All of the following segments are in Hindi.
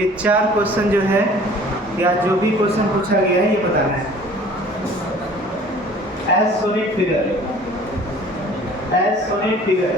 ये 4 क्वेश्चन जो है या जो भी क्वेश्चन पूछा गया है ये बताना है। As solid figure, as solid figure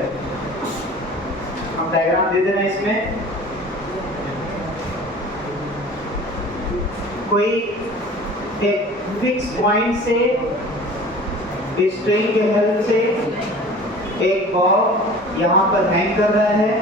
हम डायग्राम दे दे रहे हैं। इसमें कोई एक फिक्स पॉइंट से स्ट्रिंग के हेल्प से एक बॉब यहाँ पर हैंग कर रहा है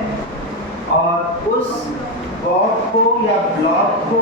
और उस बॉब को या ब्लॉक को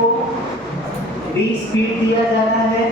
20 फीट दिया जाना है।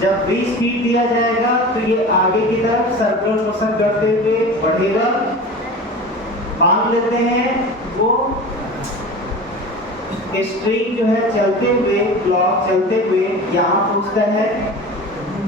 जब 20 फीट दिया जाएगा तो ये आगे की तरफ सर्कुलर मोशन करते हुए बढ़ेगा। मान लेते हैं वो स्ट्रिंग जो है चलते हुए, ब्लॉक चलते हुए यहाँ पहुँचता है,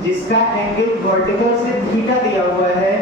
जिसका एंगल वर्टिकल से थीटा दिया हुआ है।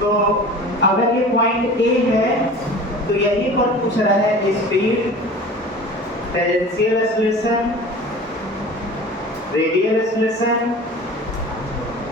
तो अगर ये पॉइंट ए है तो यहीं पर पूछ रहा है speed, tangential acceleration, radial acceleration,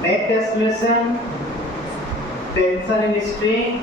net acceleration, tension in string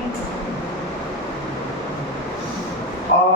और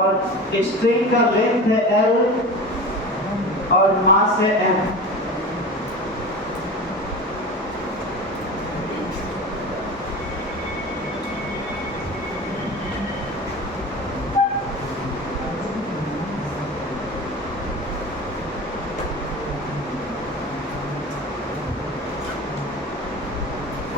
स्ट्रिंग का लेंथ है L और मास है M।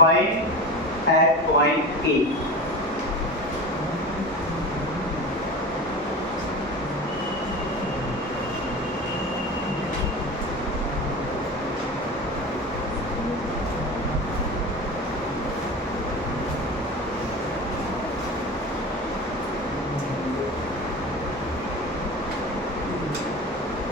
Find at point A।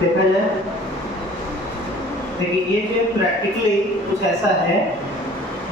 देखा जाए, देखिए ये जो प्रैक्टिकली कुछ ऐसा है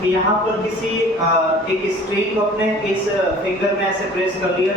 कि यहाँ पर किसी एक स्ट्रिंग को अपने इस फिंगर में ऐसे प्रेस कर लिया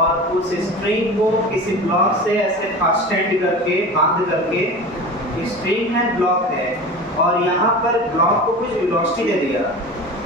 और उस स्ट्रिंग को किसी ब्लॉक से ऐसे फास्टेंड करके बांध करके, स्ट्रिंग है ब्लॉक है और यहाँ पर ब्लॉक को कुछ वेलोसिटी दे दिया।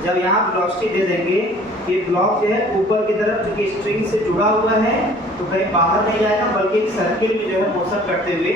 जब यहाँ वेलोसिटी दे देंगे ये ब्लॉक जो है ऊपर की तरफ जो कि स्ट्रिंग से जुड़ा हुआ है तो कहीं बाहर नहीं जाएगा बल्कि एक सर्किल में जो है मोशन करते हुए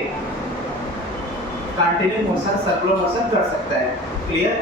कंटिन्यू मोशन, सर्कुलर मोशन कर सकता है। क्लियर?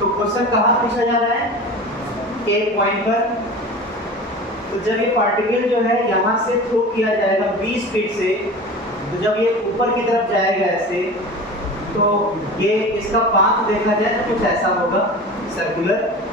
तो क्वेश्चन कहाँ पूछा जा रहा है? एक पॉइंट पर। तो जब ये पार्टिकल जो है यहाँ से थ्रो किया जाएगा 20 फीट से, तो जब ये ऊपर की तरफ जाएगा ऐसे तो ये इसका पाथ देखा जाए तो कुछ ऐसा होगा सर्कुलर।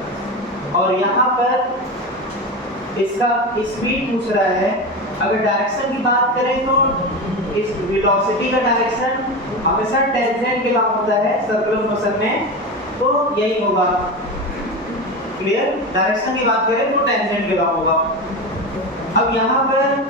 और यहाँ पर इसका स्पीड पूछ रहा है। अगर डायरेक्शन की बात करें तो इस वेलोसिटी का डायरेक्शन हमेशा टेंजेंट के लॉ होता है सर्कुलर मोशन में, तो यही होगा। क्लियर? डायरेक्शन की बात करें तो टेंजेंट के लॉ होगा। अब यहाँ पर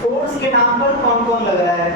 फोर्स के नाम पर कौन कौन लग रहा है?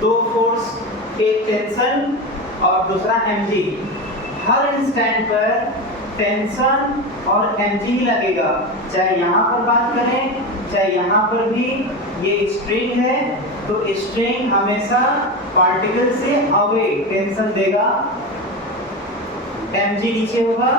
दो फोर्स, एक टेंशन और दूसरा mg। हर इंस्टेंट पर टेंशन और mg ही लगेगा, चाहे यहाँ पर बात करें चाहे यहाँ पर भी। ये स्ट्रिंग है तो स्ट्रिंग हमेशा पार्टिकल से अवे टेंशन देगा, mg नीचे होगा।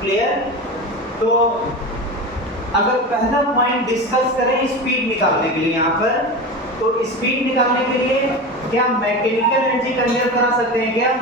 क्लियर? तो अगर पहला पॉइंट डिस्कस करें स्पीड निकालने के लिए यहाँ पर, तो स्पीड निकालने के लिए क्या मैकेनिकल एनर्जी कंजर्व करा सकते हैं क्या?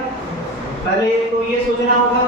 पहले तो ये सोचना होगा,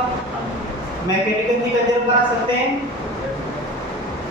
मैकेनिकल एनर्जी कंजर्व करा सकते हैं।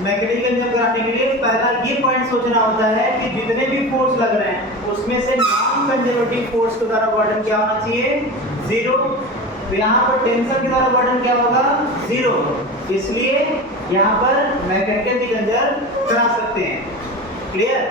मैकेनिकल एनर्जी कराने के लिए पहला ये पॉइंट सोचना होता है कि जितने भी फोर्स लग रहे हैं उसमें से नॉन कंजर्वेटिव फोर्स के द्वारा बर्डन क्या होना चाहिए? जीरो। तो यहाँ पर टेंशन के द्वारा बर्डन क्या होगा? जीरो। इसलिए यहाँ पर मैकेनिकल एनर्जी कंजर्व करा सकते हैं। क्लियर?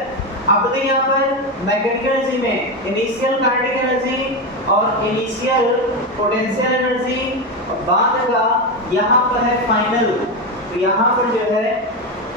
अब देखिए यहाँ पर मैकेनिकल एनर्जी में इनिशियल काइनेटिक एनर्जी और इनिशियल पोटेंशियल एनर्जी, बाद का यहाँ पर है फाइनल। तो यहाँ पर जो है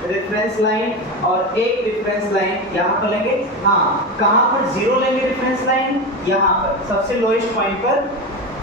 रेफरेंस लाइन और एक रेफरेंस लाइन यहाँ पर लेंगे। हाँ, कहाँ पर जीरो लेंगे रेफरेंस लाइन? यहाँ पर सबसे लोएस्ट पॉइंट पर,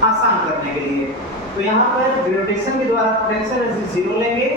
आसान करने के लिए। तो यहाँ पर ग्रेविटेशन के द्वारा पोटेंशियल एनर्जी जीरो लेंगे।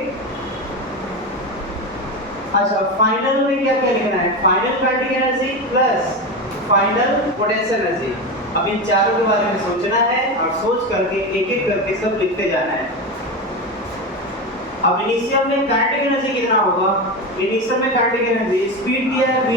अच्छा, फाइनल में क्या क्या लिखना है? Final kinetic energy plus final potential energy. अब इन चारों के बारे में सोचना है और सोच करके एक एक करके सब लिखते जाना है। अब इनिशियल में काइनेटिक एनर्जी कितना होगा? इनिशियल में काइनेटिक एनर्जी, स्पीड दिया है v,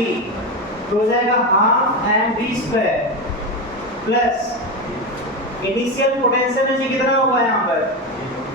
तो हो जाएगा half mv² plus initial potential energy कितना होगा यहाँ पर?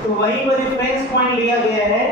तो वहीं पर रेफरेंस पॉइंट लिया गया है,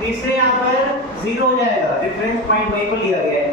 तीसरे यहाँ पर जीरो हो जाएगा, रेफरेंस पॉइंट वहीं पर लिया गया है।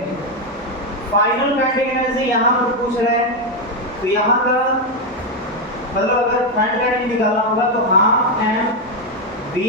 फाइनल काइनेटिक एनर्जी यहाँ पर पूछ रहा है, तो यहाँ का मतलब अगर फाइनल काइनेटिक निकालना होगा तो हाफ mv²,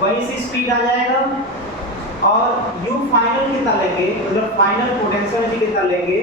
वहीं से स्पीड आ जाएगा। और u फाइनल कितना लेंगे, मतलब फाइनल पोटेंशियल एनर्जी कितना लेंगे?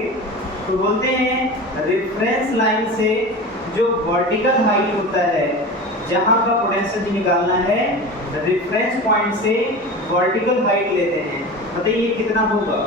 तो बोलते हैं रेफरेंस लाइन से जो वर्टिकल हाइट होता है, जहां का पोटेंशियल एनर्जी निकालना है, रेफरेंस पॉइंट से वर्टिकल हाइट लेते हैं। बताइए कितना होगा?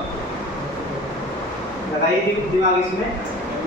लगाइए दिमाग इसमें।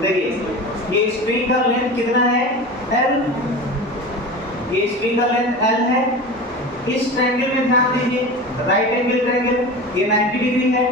देखिए ये स्ट्रिंग का लेंथ कितना है? L। ये स्ट्रिंग का लेंथ L है। इस ट्रायंगल में ध्यान दीजिए, राइट एंगल ट्रायंगल, ये 90 डिग्री है।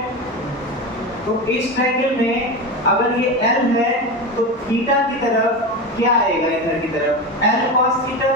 तो इस ट्रायंगल में अगर ये L है तो थीटा की तरफ क्या आएगा? इधर की तरफ L cos थीटा।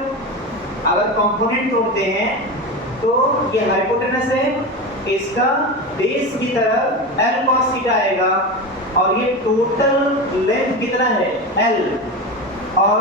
अगर कंपोनेंट तोड़ते हैं तो ये हाइपोटेनस है, इसका बेस की तरफ L cos थीटा आएगा। और ये टोटल लेंथ कितना है? L। और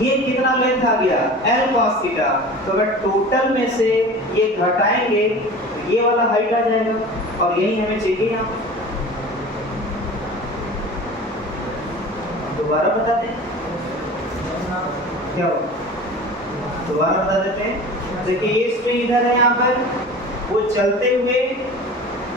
ये कितना लेंथ आ गया? L cos theta. तो अगर टोटल में से ये घटाएंगे तो ये वाला हाइट आ जाएगा, और यही हमें चाहिए यहाँ। दोबारा बता दें क्या हो? दोबारा बता देते हैं। देखिए ये स्ट्रिंग इधर है, यहाँ पर वो चलते हुए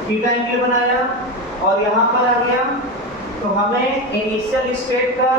थीटा एंगल बनाया और यहाँ पर आ गया। तो हमें इनिशियल स्टेट का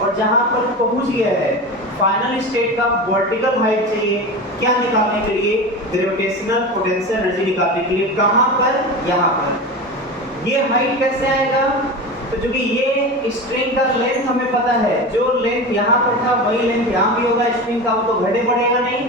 और जहाँ पर पहुँच गया है फाइनल स्टेट का वर्टिकल हाइट चाहिए। क्या निकालने के लिए? ग्रेविटेशनल पोटेंशियल एनर्जी निकालने के लिए। कहाँ पर? यहाँ पर। ये हाइट कैसे आएगा? तो क्योंकि ये स्ट्रिंग का लेंथ हमें पता है, जो लेंथ यहाँ पर था वही लेंथ यहाँ भी होगा स्ट्रिंग का, वो तो घटे बढ़ेगा नहीं।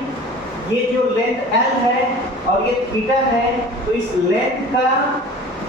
ये जो लेंथ L है और ये थीटा है, तो इस लेंथ का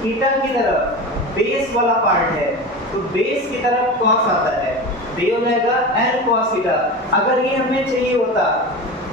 थीटा की तरफ बेस वाला पार्ट है, तो बेस की तरफ cos आता है, तो ये हो जाएगा L cos थीटा। अगर ये हमें चाहिए होता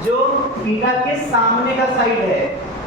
जो थीटा के सामने का साइड है,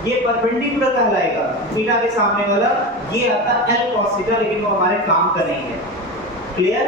ये परपेंडिकुलर कहलाएगा, थीटा के सामने वाला ये आता L cos थीटा, लेकिन वो हमारे काम का नहीं है। क्लियर?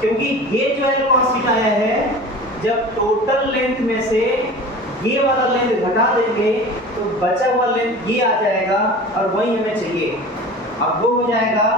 क्योंकि ये जो L cos थीटा आया है, जब टोटल लेंथ में से ये वाला लेंथ घटा देंगे तो बचा हुआ लेंथ ये आ जाएगा, और वही हमें चाहिए। अब वो हो जाएगा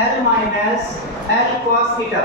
L minus L cos theta.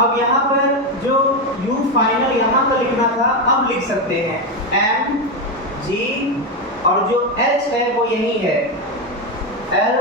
अब यहाँ पर जो u फाइनल यहाँ पर लिखना था, अब लिख सकते हैं m g, और जो h है वो यही है L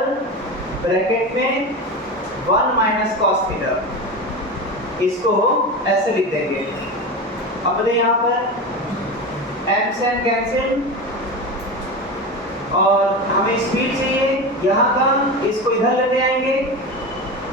ब्रैकेट में 1 माइनस cos थीटा। इसको ऐसे लिख देंगे। अब देखिए यहाँ पर m से m कैंसिल, और हमें स्पीड चाहिए यहाँ का, इसको इधर लेते आएंगे,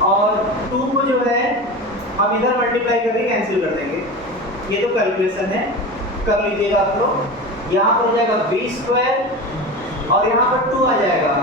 और 2 को जो है हम इधर मल्टीप्लाई करके कैंसिल कर देंगे। ये तो कैलकुलेशन है, कर लीजिएगा आप लोग। यहाँ पर हो जाएगा v² और यहाँ पर 2 आ जाएगा।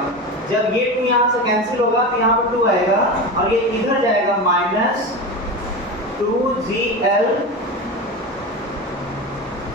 जब ये 2 यहाँ से कैंसिल होगा तो यहाँ पर 2 आएगा, और ये इधर जाएगा minus 2gl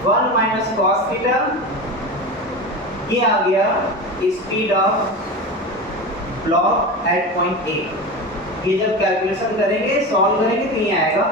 1 minus cos theta, ये आ गया speed of block at point A. ये जब कैलकुलेशन करेंगे, सॉल्व करेंगे तो ये आएगा।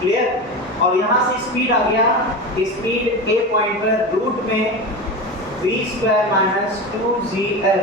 क्लियर? और यहाँ से स्पीड आ गया, स्पीड ए पॉइंट पर रूट में v square minus 2gl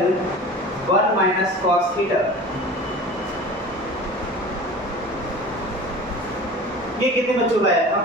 1 minus cos theta. ये कितने बच्चों का आया था?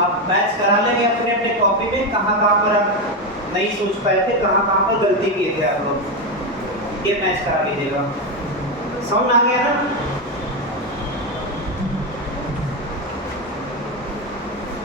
अब मैच करा लेंगे अपने अपने कॉपी में, कहाँ पर आप नहीं सोच पाए थे, कहाँ पर गलती किए थे आप लोग, ये मैच करा लीजिएगा। समझ आ गया ना?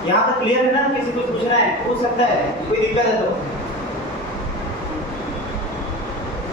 यहाँ तक क्लियर है ना? किसी को पूछना है पूछ सकता है, कोई दिक्कत है तो।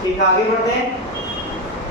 ठीक, आगे बढ़ते हैं।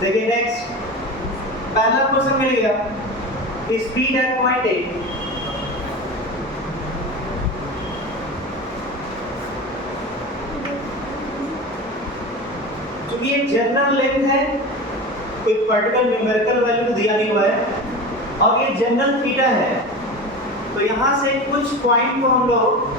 देखिए नेक्स्ट, पहला क्वेश्चन मिल गया, स्पीड एट पॉइंट ए। क्योंकि ये जनरल लेंथ है, कोई पर्टिकुलर न्यूमेरिकल वैल्यू दिया नहीं हुआ है, और ये जनरल थीटा है, तो यहाँ से कुछ पॉइंट को हम लोग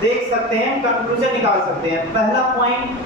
देख सकते हैं, कंक्लूजन निकाल सकते हैं। पहला पॉइंट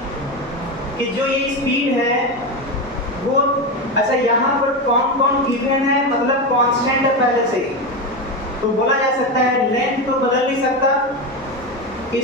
कि जो ये स्पीड है वो, अच्छा यहाँ पर कौन कौन गिवन है, मतलब कांस्टेंट है पहले से, तो बोला जा सकता है लेंथ तो बदल नहीं सकता,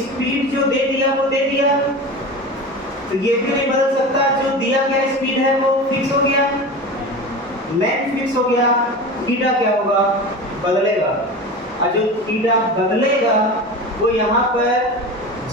स्पीड जो दे दिया वो दे दिया, तो ये भी नहीं बदल सकता, जो दिया गया स्पीड है वो फिक्स हो गया, लेंथ फिक्स हो गया, थीटा क्या होगा, बदलेगा। और जो थीटा बदलेगा वो यहाँ पर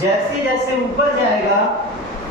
जैसे जैसे ऊपर जाएगा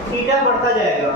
थीटा बढ़ता जाएगा,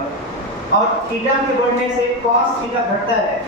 और थीटा के बढ़ने से कॉस थीटा घटता है,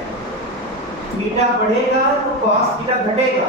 थीटा बढ़ेगा तो कॉस थीटा घटेगा।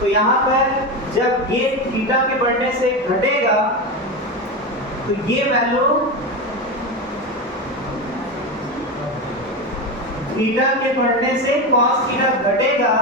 तो यहाँ पर जब ये थीटा के बढ़ने से घटेगा तो ये वैल्यू थीटा के बढ़ने से कॉस थीटा घटेगा,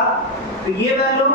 तो ये वैल्यू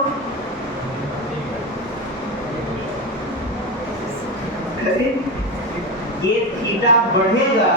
ये थीटा बढ़ेगा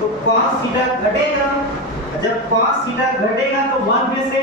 तो कॉस थीटा घटेगा, जब कॉस थीटा घटेगा तो 1 में से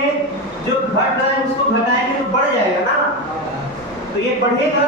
जो घट रहा है उसको घटाएंगे तो बढ़ जाएगा ना, तो ये बढ़ेगा,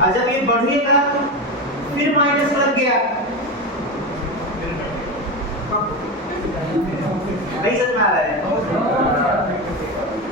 और जब ये बढ़ेगा तो फिर माइनस लग गया, नहीं समझ में आ रहा है?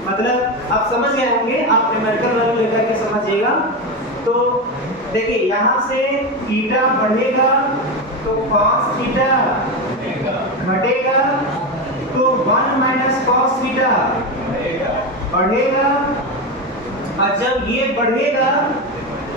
मतलब आप समझ गए होंगे, आप न्यूमेरिकल वैल्यू लेकर के समझिएगा। तो देखिए यहाँ से थीटा बढ़ेगा तो कॉस थीटा घटेगा, तो 1 माइनस कॉस थीटा बढ़ेगा, और जब ये बढ़ेगा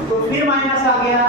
तो फिर माइनस आ गया,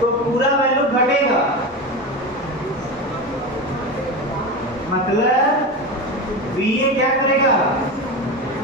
तो पूरा वैल्यू घटेगा, मतलब VA क्या करेगा,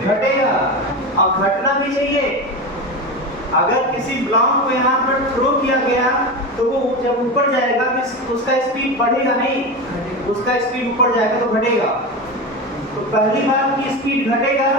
घटेगा। और घटना भी चाहिए, अगर किसी ब्लॉक को यहाँ पर थ्रो किया गया तो वो जब ऊपर जाएगा तो उसका स्पीड बढ़ेगा नहीं, उसका स्पीड ऊपर जाएगा तो घटेगा। तो पहली बात की स्पीड घटेगा,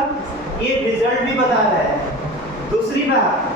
ये रिजल्ट भी बता रहा है। दूसरी बात,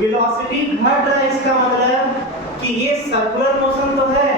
वेलोसिटी घट रहा है, इसका मतलब कि ये सर्कुलर मोशन तो है,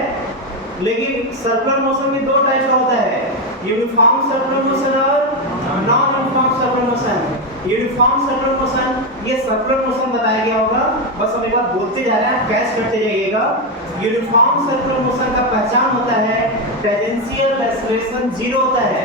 लेकिन सर्कुलर मोशन में दो टाइप का होता है, यूनिफॉर्म सर्कुलर मोशन और non uniform circular motion. Uniform circular motion, ये सर्कुलर मोशन बताया गया होगा, बस हम एक बार बोलते जा रहे हैं, कैच करते जाइएगा। यूनिफॉर्म सर्कुलर मोशन का पहचान होता है टेंजेंशियल एक्सेलरेशन 0 होता है,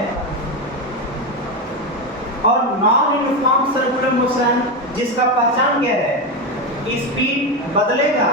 और नॉन यूनिफॉर्म सर्कुलर मोशन जिसका पहचान क्या है, स्पीड बदलेगा।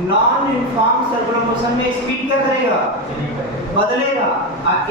नॉन यूनिफॉर्म सर्कुलर मोशन में स्पीड क्या करेगा, बदलेगा।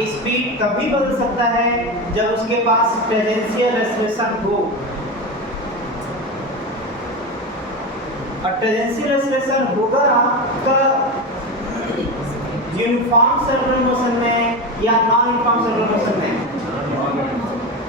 स्पीड कभी बदल सकता है जब उसके पास टेंजेंशियल एक्सेलरेशन हो, और टेंजेंशियल एक्सेलरेशन होगा तो यूनिफॉर्म सर्कुलर मोशन में या नॉन यूनिफॉर्म सर्कुलर मोशन में।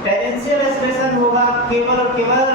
टेंजेंशियल एक्सेलरेशन होगा केवल और केवल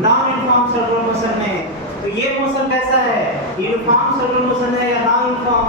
नॉन यूनिफॉर्म सर्कुलर मोशन में। तो ये मोशन कैसा है, यूनिफॉर्म सर्कुलर मोशन है या नॉन यूनिफॉर्म?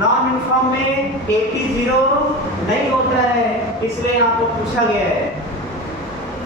नॉन यूनिफॉर्म में 80 नहीं होता है, इसलिए यहाँ पर पूछा गया है।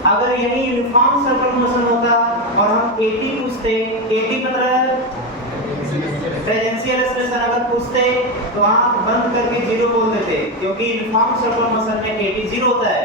अगर यही यूनिफॉर्म सर्कुलर मोशन होता और हम 80 पूछते, 80 मतलब टेंजेंशियल एक्सेलरेशन अगर पूछते तो आंख बंद करके 0 बोल देते, क्योंकि यूनिफॉर्म सर्कुलर मोशन में AT 0 होता है।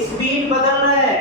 स्पीड बदल रहा है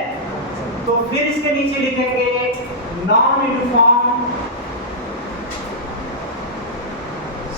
तो फिर इसके नीचे लिखेंगे non uniform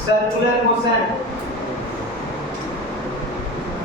circular motion.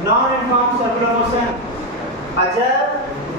Non uniform circular motion, अगर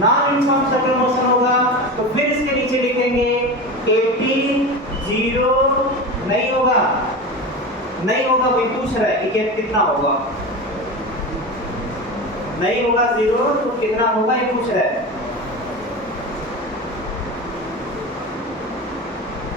नॉन यूनिफॉर्म सर्कुलर मोशन होगा तो फिर इसके नीचे लिखेंगे AT 0 नहीं होगा। नहीं होगा, वही पूछ रहा है कि कितना होगा। नहीं होगा 0 तो कितना होगा ये पूछ रहा है।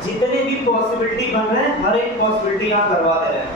जितने भी पॉसिबिलिटी बन रहे हैं हर एक पॉसिबिलिटी आप करवा दे रहे हैं।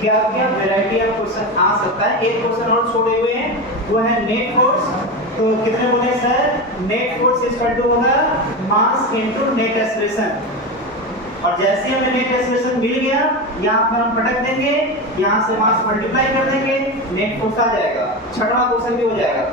क्या क्या वैरायटी ऑफ क्वेश्चन आ सकता है। एक क्वेश्चन और छोड़े हुए हैं, वो है नेट फोर्स। तो कितने बोले sir? Net force equal to होगा मास इनटू नेट एक्सेलरेशन। और जैसे हमें नेट एक्सेलरेशन मिल गया, यहाँ पर हम पटक देंगे, यहाँ से मास मल्टीप्लाई कर देंगे, नेट फोर्स आ जाएगा। छठवां क्वेश्चन भी हो जाएगा।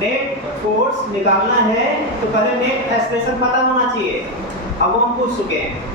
नेट फोर्स निकालना है तो पहले नेट एक्सेलरेशन पता होना चाहिए। अब वो हम पूछ चुके हैं,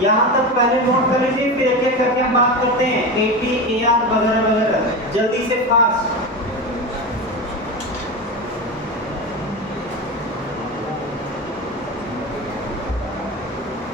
यहाँ तक पहले नोट कर लीजिए, फिर एक एक करके हम बात करते हैं। AT, AR वगैरह वगैरह जल्दी से फास्ट।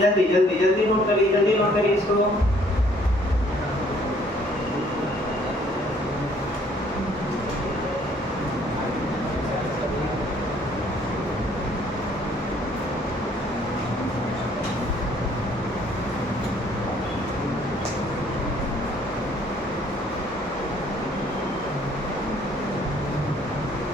जल्दी जल्दी जल्दी नोट करिए, जल्दी नोट करिए इसको।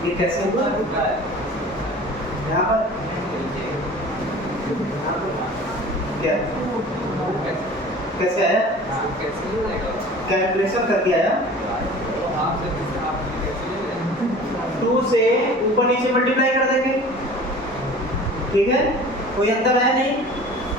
ये कैसे हुआ? यहाँ पर क्या कैसे आया? कैलकुलेशन करके आया। 2 से ऊपर नीचे मल्टीप्लाई कर देंगे, ठीक है? कोई अंतर है नहीं,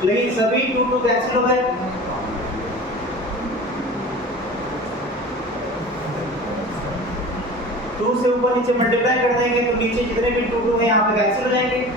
लेकिन सभी 2 कैंसिल हो गए। टू से ऊपर नीचे मल्टीप्लाई कर देंगे तो नीचे जितने भी 2 है यहाँ पे कैंसिल हो जाएंगे।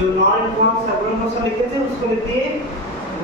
जो नॉन यूनिफॉर्म सर्कुलर मोशन लिखे थे उसको लिख दिए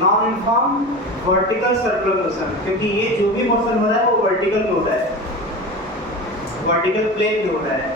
non uniform vertical circular motion, क्योंकि ये जो भी मोशन हो रहा है वो वर्टिकल पे हो रहा है, वर्टिकल प्लेन पे हो रहा है।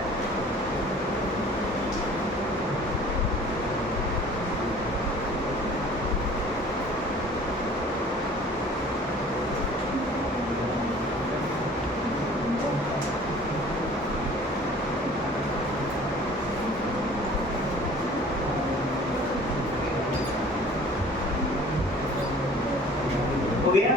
हो गया?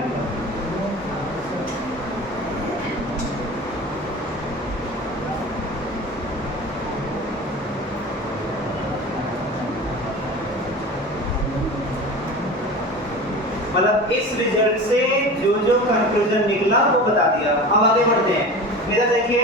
मतलब इस रिजल्ट से जो जो कंक्लूजन निकला वो बता दिया। अब आगे बढ़ते हैं। इधर देखिए,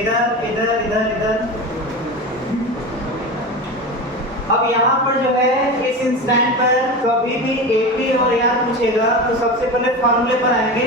इधर इधर इधर इधर। अब यहाँ पर जो है इस इंस्टेंट पर कभी भी AT और AR पूछेगा तो सबसे पहले फॉर्मूले पर आएंगे।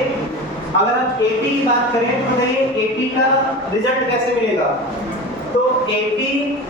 अगर हम AT की बात करें तो बताइए AT का रिजल्ट कैसे मिलेगा? तो AT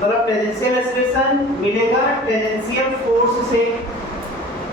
मतलब टेंजेंशियल एक्सेलरेशन मिलेगा टेंजेंशियल फोर्स से।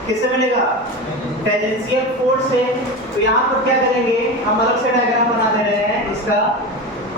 किससे मिलेगा? टेंजेंशियल फोर्स से। तो यहाँ पर क्या करेंगे, हम अलग से डायग्राम बना दे रहे हैं इसका।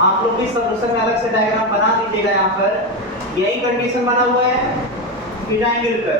आप लोग भी सॉल्यूशन में अलग से डायग्राम बना दीजिएगा। यहाँ पर यही कंडीशन बना हुआ है थीटा एंगल पर,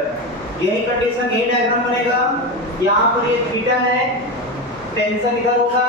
यही कंडीशन, यही डायग्राम बनेगा। यहाँ पर ये थीटा है, टेंशन इधर होगा,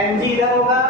mg इधर होगा,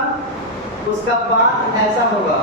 उसका पाथ ऐसा होगा,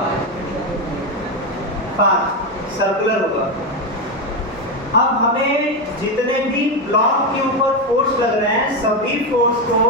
पाथ सर्कुलर होगा। अब हमें जितने भी ब्लॉक के ऊपर फोर्स लग रहे हैं सभी फोर्स को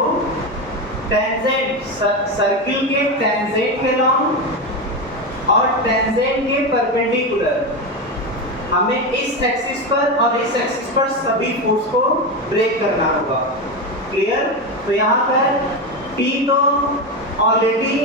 टेंजेंट सर्किल के टेंजेंट के लॉन्ग और टेंजेंट के परपेंडिकुलर हमें इस एक्सिस पर और इस एक्सिस पर सभी फोर्स को ब्रेक करना होगा। क्लियर? तो यहाँ पर P तो ऑलरेडी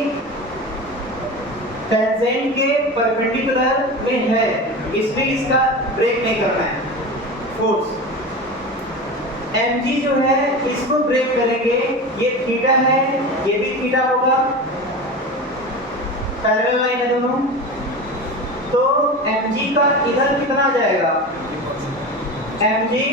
टेंजेंट के परपेंडिकुलर में है, इसलिए इसका ब्रेक नहीं करना है फोर्स। mg जो है इसको ब्रेक करेंगे, ये थीटा है, ये भी थीटा होगा, पैरेलल लाइन है दोनों। तो mg का इधर कितना जाएगा, mg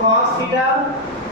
cos थीटा,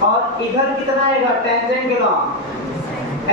और इधर कितना आएगा टेंजेंट के long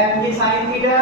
mg sin theta.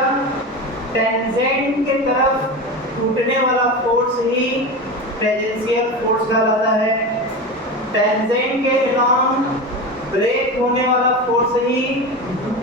Tangent के तरफ टूटने वाला फोर्स ही टेंजेंशियल फोर्स कहलाता है, टेंजेंट के लॉन्ग ब्रेक होने वाला फोर्स ही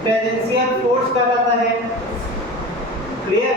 टेंजेंशियल फोर्स कहलाता है। क्लियर?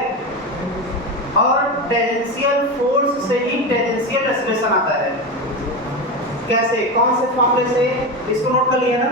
और टेंजेंशियल फोर्स से ही टेंजेंशियल एक्सप्रेशन आता है। कैसे, कौन से फॉर्मूले से, इसको नोट कर लिया ना।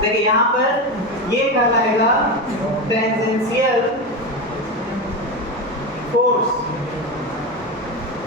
देखिए यहाँ पर ये कहलाएगा टेंजेंशियल फोर्स।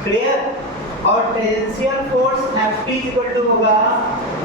क्लियर? और tangential force Ft equal to होगा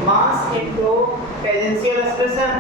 मास इनटू टेंजेंशियल एक्सप्रेशन।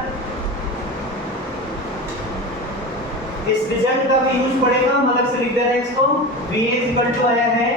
इस रिजल्ट का भी यूज पड़ेगा, मतलब से लिख दे रहे हैं इसको। Va इक्वल टू आया है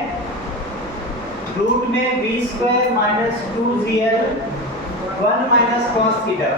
रूट में v square minus 2gl 1 minus cos theta.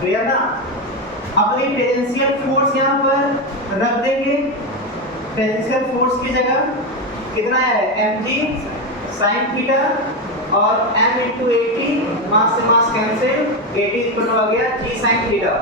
Clear ना? अपनी टेंजेंशियल फोर्स यहाँ पर रख देंगे, टेंजेंशियल फोर्स की जगह कितना है mg sin थीटा और m into 80, मास से मास कैंसिल, 80 इक्वल टू आ गया g sin थीटा।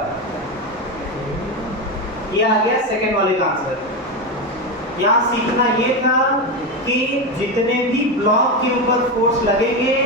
ये आ गया सेकंड वाले का आंसर। यहाँ सीखना ये था कि जितने भी ब्लॉक के ऊपर फोर्स लगेंगे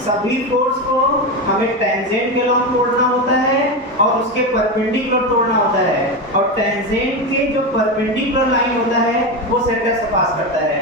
सभी फोर्स को हमें टेंजेंट के लॉन्ग तोड़ना होता है और उसके परपेंडिकुलर तोड़ना होता है, और टेंजेंट के जो परपेंडिकुलर लाइन होता है वो सेंटर से पास करता है,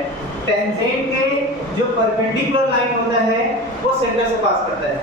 टेंजेंट के जो परपेंडिकुलर लाइन होता है वो सेंटर से पास करता है।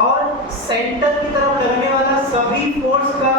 और सेंटर की तरफ लगने वाला सभी फोर्स का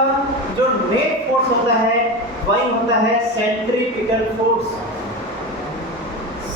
जो नेट फोर्स होता है वही होता है सेंट्रीपिटल फोर्स।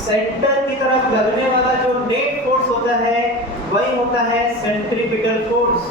सेंटर की तरफ लगने वाला जो नेट फोर्स होता है वही होता है सेंट्रीपिटल फोर्स।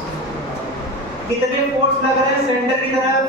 कितने फोर्स लग रहे हैं सेंटर की तरफ?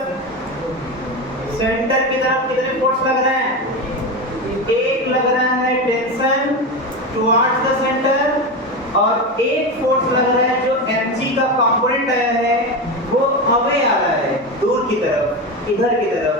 सेंटर की तरफ कितने फोर्स लग रहे हैं? एक लग रहा है टेंशन टुवर्ड्स द सेंटर, और एक फोर्स लग रहा है जो mg का कंपोनेंट आया है वो अवे आ रहा है, दूर की तरफ, इधर की तरफ।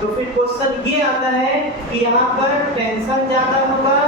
तो फिर क्वेश्चन ये आता है कि यहाँ पर टेंशन ज्यादा होगा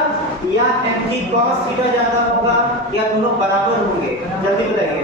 या mg cos थीटा ज्यादा होगा या दोनों बराबर होंगे? जल्दी बताइए।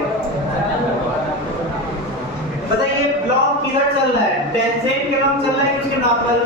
बताइए ब्लॉक किधर चल रहा है, टेंजेंट के लॉन्ग चल रहा है कि उसके नॉर्मल?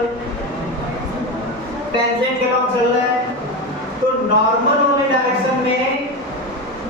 टेंजेंट के लॉन्ग चल रहा है, तो नॉर्मल वाले डायरेक्शन में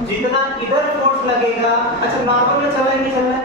जितना इधर फोर्स लगेगा, अच्छा नॉर्मल में चल रहा है नहीं चल रहा है?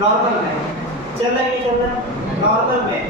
नॉर्मल में चल रहा है नहीं चल रहा है? नॉर्मल में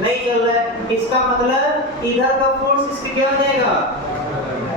नहीं चल रहा है, इसका मतलब इधर का फोर्स इसके क्या हो जाएगा?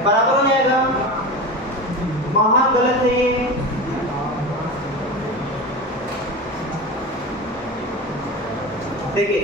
बराबर हो जाएगा। वहां गलत है ये। देखिए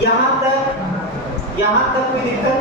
यहाँ तक कोई दिक्कत?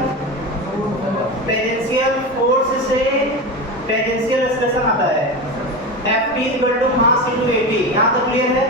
टेंजेंशियल फोर्स से टेंजेंशियल एक्सप्रेशन आता है Ft equal to mass into 80। यहाँ तक क्लियर है?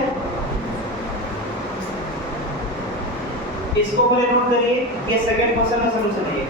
इसको पहले नोट करिए, ये सेकंड क्वेश्चन का सॉल्यूशन है।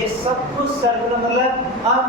ये सब कुछ सर्कुलर, मतलब अब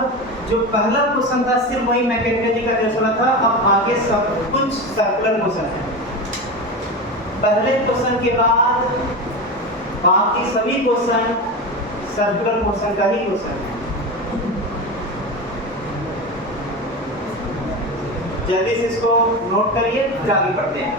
जो पहला क्वेश्चन था सिर्फ वही मैकेनिकली का क्वेश्चन था, अब आगे सब कुछ सर्कुलर क्वेश्चन है। पहले क्वेश्चन के बाद बाकी सभी क्वेश्चन सर्कुलर क्वेश्चन का ही क्वेश्चन है। जल्दी से इसको नोट करिए, फिर आगे बढ़ते हैं।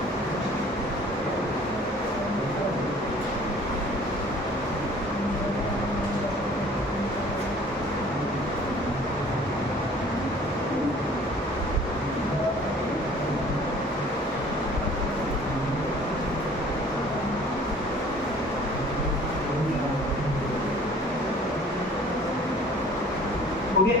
हो गया?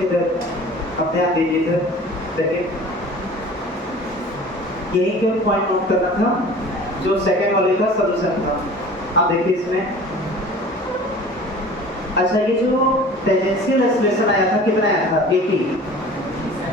इधर अब ध्यान दीजिए, इधर देखिए, यही क्यों पॉइंट नोट करना था जो सेकंड वाले का सॉल्यूशन था। अब देखिए इसमें, अच्छा ये जो टेंजेंशियल एक्सप्रेशन आया था कितना आया था? 80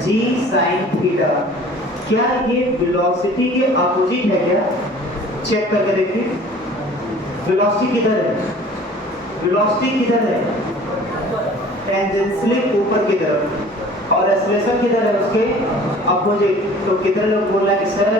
जी साइन थीटा, क्या ये वेलोसिटी के अपोजिट है क्या? चेक करके देखिए, वेलोसिटी किधर है? वेलोसिटी किधर है? टेंजेंशियली ऊपर की तरफ, और एक्सेलरेशन किधर है? उसके अपोजिट। तो कितने लोग बोल रहे हैं कि सर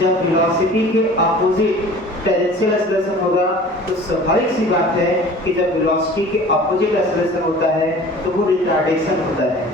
जब वेलोसिटी के अपोजिट टेंजेंशियल एक्सेलरेशन होगा तो स्वाभाविक सी बात है कि जब वेलोसिटी के अपोजिट एक्सेलरेशन होता है तो वो रिटार्डेशन होता है।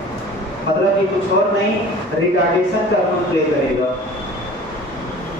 मतलब ये कुछ और नहीं, रिटार्डेशन का रोल प्ले करेगा।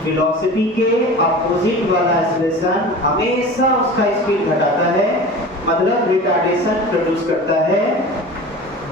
वेलोसिटी के अपोजिट वाला एक्सेलरेशन हमेशा उसका स्पीड घटाता है, मतलब रिटार्डेशन प्रोड्यूस करता है।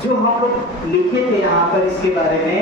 जो हम लोग लिखे थे यहाँ पर इसके बारे में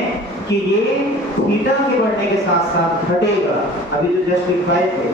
कि ये थीटा के बढ़ने के साथ साथ घटेगा, अभी जो जस्ट लिखवाए थे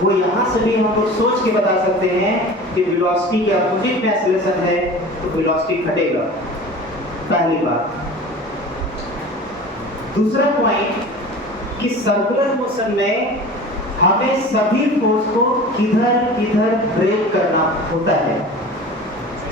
वो यहाँ से भी हम लोग सोच के बता सकते हैं कि वेलोसिटी के अपोजिट में एक्सेलरेशन है तो वेलोसिटी घटेगा, पहली बात। दूसरा पॉइंट कि सर्कुलर मोशन में हमें सभी फोर्स को किधर किधर ब्रेक करना होता है।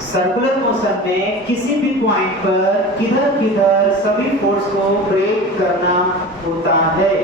सर्कुलर मोशन में किसी भी पॉइंट पर किधर किधर सभी फोर्स को ब्रेक करना होता है।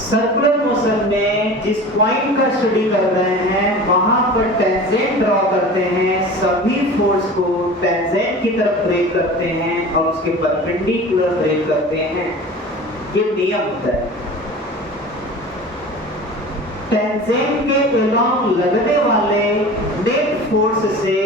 सर्कुलर मोशन में जिस पॉइंट का स्टडी कर रहे हैं वहां पर टेंजेंट ड्रॉ करते हैं, सभी फोर्स को टेंजेंट की तरफ ब्रेक करते हैं और उसके परपेंडिकुलर ब्रेक करते हैं। ये नियम होता है। टेंजेंट के अलोंग लगने वाले नेट फोर्स से,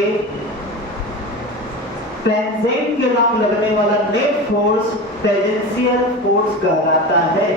टेंजेंट के अलोंग लगने वाला नेट फोर्स टेंजेंशियल फोर्स कहलाता है,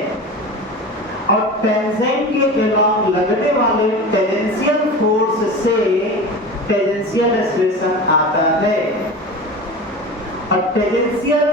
और टेंजेंट के अलोंग लगने वाले टेंजेंशियल फोर्स से टेंजेंशियल एक्सेलरेशन आता है, और टेंजेंशियल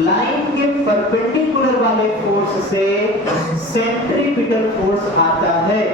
लाइन के परपेंडिकुलर वाले फोर्स से सेंट्रीपिटल फोर्स आता है।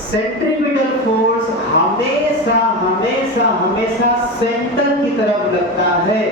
सेंट्रीपिटल फोर्स हमेशा हमेशा हमेशा सेंटर की तरफ लगता है,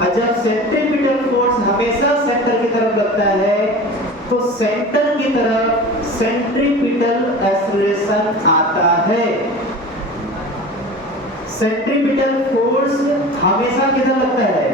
और जब सेंट्रीपिटल फोर्स हमेशा सेंटर की तरफ लगता है तो सेंटर की तरफ सेंट्रीपिटल एक्सेलरेशन आता है। सेंट्रीपिटल फोर्स हमेशा किधर लगता है?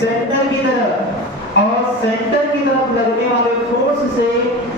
सेंटर की तरफ, और सेंटर की तरफ लगने वाले फोर्स से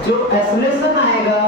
जो एक्सेलरेशन आएगा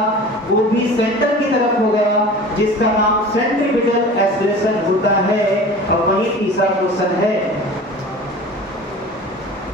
वो भी सेंटर की तरफ होगा, जिसका नाम सेंट्रीपिटल एक्सेलरेशन होता है, और वही तीसरा क्वेश्चन है।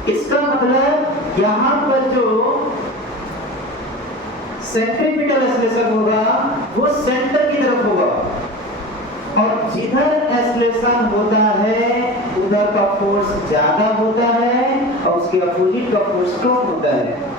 इसका मतलब यहाँ पर जो सेंट्रीपिटल एक्सेलरेशन होगा वो सेंटर की तरफ होगा, और जिधर एक्सेलरेशन होता है उधर का फोर्स ज्यादा होता है और उसके अपोजिट का फोर्स कम होता है।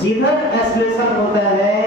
जिधर एक्सेलरेशन होता है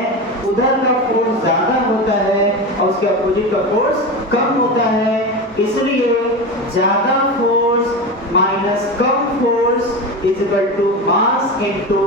उधर का फोर्स ज्यादा होता है और उसके अपोजिट का फोर्स कम होता है। इसलिए ज्यादा फोर्स माइनस कम force is equal to mass into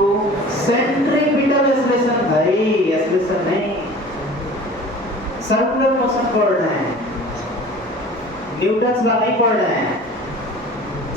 centripetal acceleration. भाई एक्सेलरेशन नहीं, सर्कुलर मोशन पढ़ रहे हैं, न्यूटन्स लॉ नहीं पढ़ रहे हैं।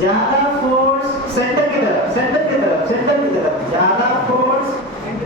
ज्यादा फोर्स सेंटर की तरफ, सेंटर की तरफ, सेंटर की तरफ, ज्यादा फोर्स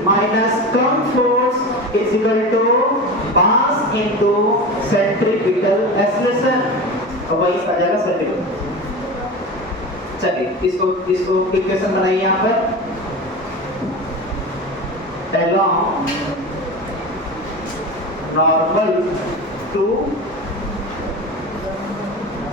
माइनस कम force is equal to mass into centripetal acceleration, और वही आ जाएगा सेंट्रीपिटल। चलिए इसको इक्वेशन बनाइए यहाँ पर। along normal to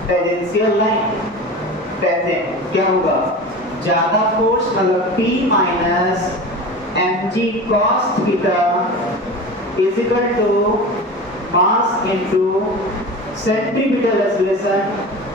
tangential line, tangent क्या होगा? ज्यादा फोर्स मतलब P minus mg cos theta is equal to mass into centripetal acceleration.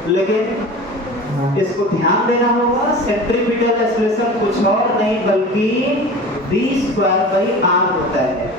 लेकिन इसको ध्यान देना होगा, सेंट्रीपिटल एक्सेलरेशन कुछ और नहीं बल्कि v²/r होता है।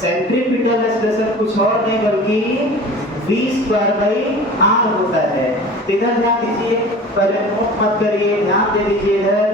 सेंट्रीपिटल एक्सेलरेशन कुछ और नहीं बल्कि v²/r होता है। इधर ध्यान दीजिए, पहले नोट मत करिए, ध्यान दे दीजिए इधर।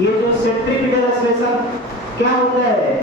ये जो सेंट्रीपिटल एक्सेलरेशन क्या होता है?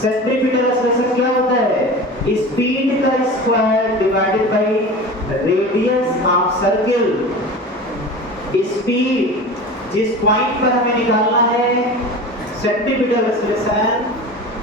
सेंट्रीपिटल एक्सेलरेशन क्या होता है? स्पीड का square divided by radius of circle. Speed जिस पॉइंट पर हमें निकालना है सेंट्रीपिटल एक्सेलरेशन,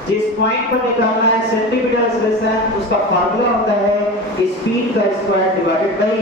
जिस पॉइंट पर निकालना है सेंट्रीपिटल एक्सेलरेशन, उसका फार्मूला होता है स्पीड का स्क्वायर डिवाइडेड बाय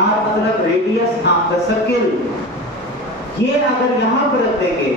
आर, मतलब रेडियस ऑफ द सर्किल। ये अगर यहां पर रख देंगे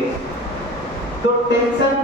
तो टेंशन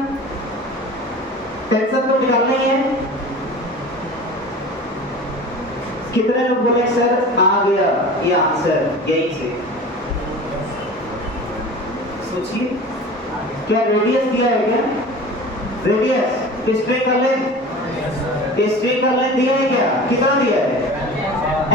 तो निकालना ही है। कितने लोग बोले सर आ गया ये आंसर यही से? सोचिए, क्या रेडियस दिया है? क्या रेडियस स्ट्रेट कर ले, स्ट्रेट कर ले, दिया है क्या? कितना दिया है?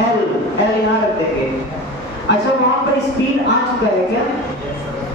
एल यहाँ रख देंगे। अच्छा, वहां पर स्पीड आ चुका है क्या?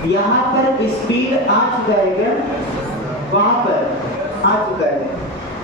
यहाँ पर स्पीड आ चुका है क्या? वहां पर आ चुका है,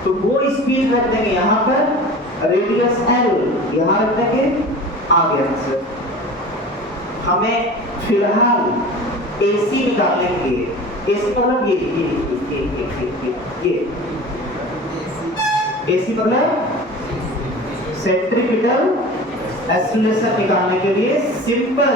तो वो स्पीड रख देंगे यहाँ पर, रेडियस एल यहाँ रख देंगे, आ गया आंसर। हमें फिलहाल एसी निकालेंगे। एसी मतलब ये एसी मतलब सेंट्रीपिटल एक्सेलरेशन निकालने के लिए सिंपल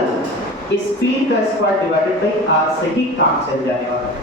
स्पीड का स्क्वायर डिवाइडेड बाय आर से ही काम चल जाने वाला है।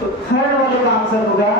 तो थर्ड वाले का आंसर होगा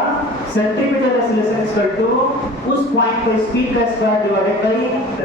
सेंट्रीपिटल एक्सेलरेशन इक्वल टू उस पॉइंट पर स्पीड का स्क्वायर डिवाइडेड बाय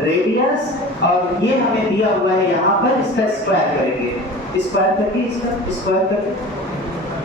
रेडियस, और ये हमें दिया हुआ है यहाँ पर, इसका स्क्वायर करेंगे। स्क्वायर करके इसका स्क्वायर करके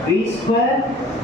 b square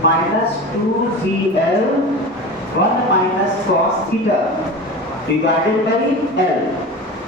minus 2gl 1 minus cos theta divided by l,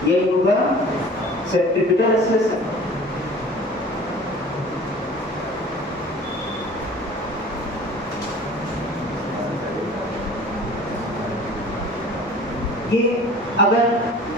ये होगा सेंट्रीपिटल एक्सेलरेशन। ये अगर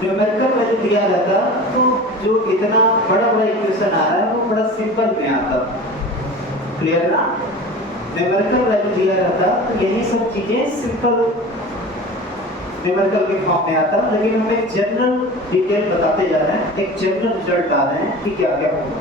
न्यूमेरिकल वैल्यू दिया जाता तो जो इतना बड़ा इक्वेशन आ रहा है वो बड़ा सिंपल में आता। क्लियर ना? न्यूमेरिकल वैल्यू दिया जाता तो यही सब चीजें सिंपल न्यूमेरिकल के फॉर्म में आता, लेकिन हम एक जनरल डिटेल बताते जा रहे हैं, एक जनरल रिजल्ट आ रहे हैं कि क्या क्या होगा।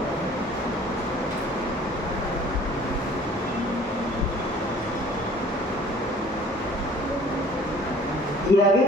ये आगे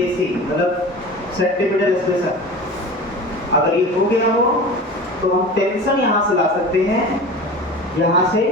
एसी मतलब सेंट्रीपिटल एक्सेलरेशन अगर ये हो गया हो तो हम टेंशन यहां से ला सकते हैं, यहां से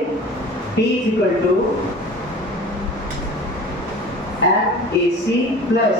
T equal to MAC plus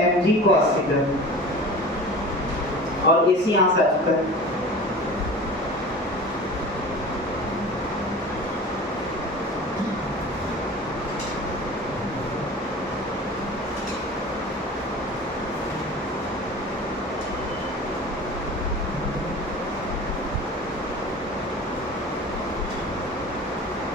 mg cos theta, और AC यहां से आ चुका है।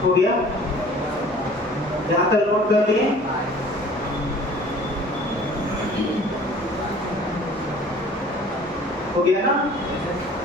हो गया, यहां तक नोट कर लिए। हो गया ना?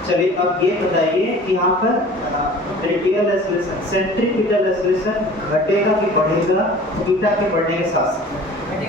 चलिए अब ये बताइए कि यहाँ पर रेडियल एक्सेलरेशन सेंट्रीपिटल एक्सेलरेशन घटेगा कि बढ़ेगा थीटा के बढ़ने के साथ?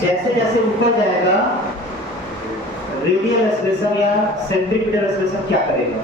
जैसे जैसे ऊपर जाएगा रेडियल एक्सेलरेशन या सेंट्रीपिटल एक्सेलरेशन क्या करेगा?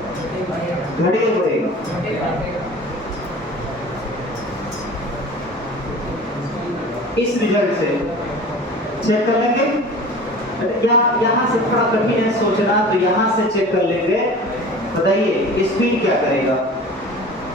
घटेगा बढ़ेगा? इस रिजल्ट से चेक कर लेंगे, या यहाँ से थोड़ा कठिन है सोचना तो यहाँ से चेक कर लेंगे। बताइए स्पीड क्या करेगा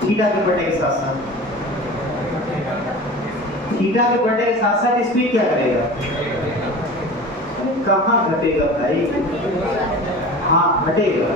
थीटा के बढ़ने के साथ साथ? थीटा के बढ़ने के साथ साथ स्पीड क्या करेगा? कहाँ घटेगा भाई? हाँ घटेगा,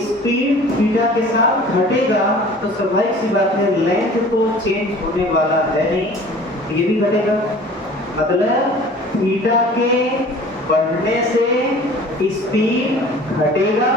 स्पीड थीटा के साथ घटेगा, तो स्वाभाविक सी बात है लेंथ तो चेंज होने वाला है नहीं, ये भी घटेगा। मतलब थीटा के बढ़ने से स्पीड घटेगा,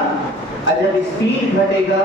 और जब स्पीड घटेगा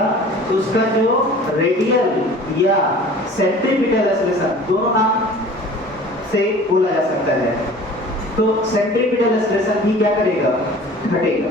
तो उसका जो रेडियल या सेंट्रीपिटल एक्सेलरेशन दोनों नाम से बोला जा सकता है, तो सेंट्रीपिटल एक्सेलरेशन भी क्या करेगा? घटेगा।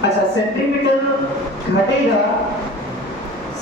अच्छा, सेंट्रीपिटल घटेगा,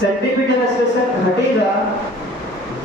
सेंट्रीपिटल एक्सेलरेशन घटेगा,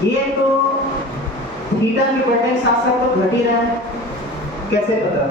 ये तो थीटा के बढ़ने के साथ साथ तो घट ही रहा है। कैसे पता?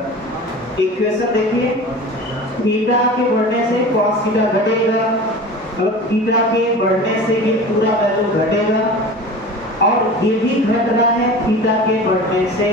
इक्वेशन देखिए, थीटा के बढ़ने से cos थीटा घटेगा, मतलब थीटा के बढ़ने से ये पूरा वैल्यू घटेगा, और ये भी घट रहा है थीटा के बढ़ने से,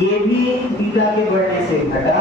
ये भी थीटा के बढ़ने से घटा,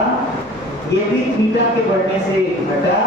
ये भी थीटा के बढ़ने से घटा,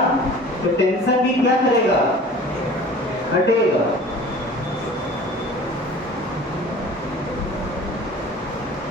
तो टेंशन भी क्या करेगा? घटेगा।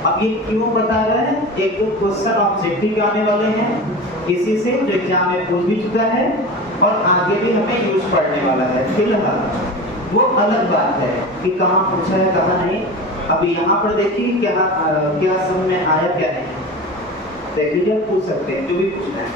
अब ये क्यों बता रहे हैं? एक दो क्वेश्चन ऑब्जेक्टिव के आने वाले हैं इसी से, जो एग्जाम में पूछ भी चुका है और आगे भी हमें यूज पढ़ने वाला है। फिलहाल वो अलग बात है कि कहाँ पूछा है कहाँ नहीं। अभी यहाँ पर देखिए क्या समझ में आया क्या नहीं, देख लीजिए, पूछ सकते हैं जो भी पूछना है।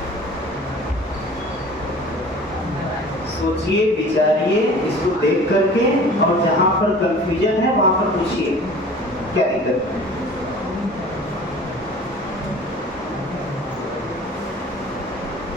सोचिए, विचारिए इसको देख करके, और जहाँ पर कंफ्यूजन है वहां पर पूछिए क्या दिक्कत है।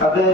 अगर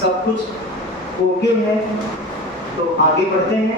सब कुछ ओके है तो आगे बढ़ते हैं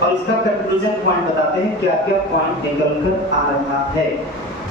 और इसका कंक्लूजन पॉइंट बताते हैं, क्या क्या पॉइंट निकल कर आ रहा है।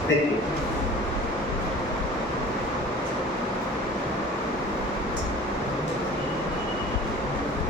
देखिए,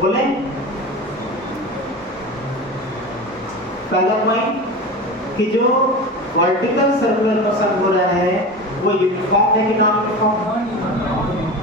बोले पहला पॉइंट कि जो वर्टिकल सर्कुलर मोशन हो रहा है वो यूनिफॉर्म है कि non uniform?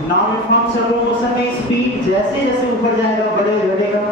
Non uniform circular motion में स्पीड जैसे जैसे ऊपर जाएगा बढ़ेगा घटेगा,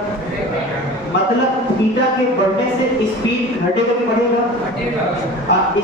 मतलब थीटा के बढ़ने से स्पीड घटेगा कि बढ़ेगा?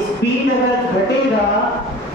स्पीड अगर घटेगा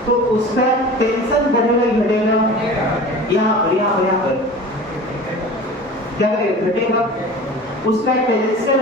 तो उसका टेंशन बढ़ेगा कि घटेगा? यहाँ पर क्या करेगा? घटेगा। उसका टेंशन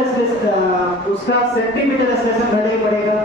उसका सेंटीमीटर एक्सेलरेशन घटेगा बढ़ेगा।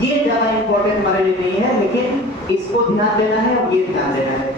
ये ज्यादा इंपॉर्टेंट हमारे लिए नहीं है, लेकिन इसको ध्यान देना है और ये ध्यान देना है।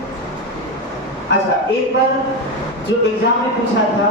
अच्छा, एक बार जो एग्जाम में पूछा था,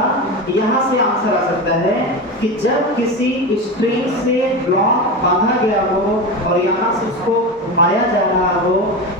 यहाँ से आंसर आ सकता है कि जब किसी स्ट्रिंग से ब्लॉक बांधा गया हो और यहाँ से उसको घुमाया जा रहा हो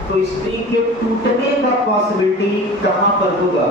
तो स्ट्रिंग के टूटने का पॉसिबिलिटी कहाँ पर होगा?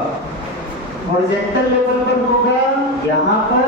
हॉरिजॉन्टल लेवल पर होगा यहाँ पर,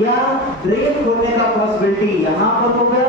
या ब्रेक होने का पॉसिबिलिटी यहाँ पर होगा,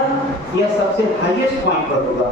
या सबसे हाईएस्ट पॉइंट पर होगा?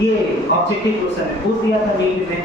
ये ऑब्जेक्टिव क्वेश्चन है, पूछ दिया था नीट में।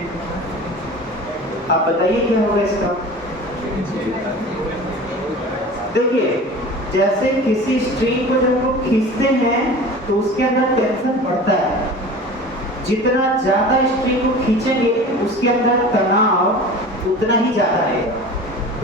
आप बताइए क्या होगा इसका? देखिए, जैसे किसी स्ट्रिंग को जब हम खींचते हैं तो उसके अंदर टेंशन बढ़ता है, जितना ज्यादा स्ट्रिंग को खींचेंगे उसके अंदर तनाव उतना ही ज्यादा रहेगा,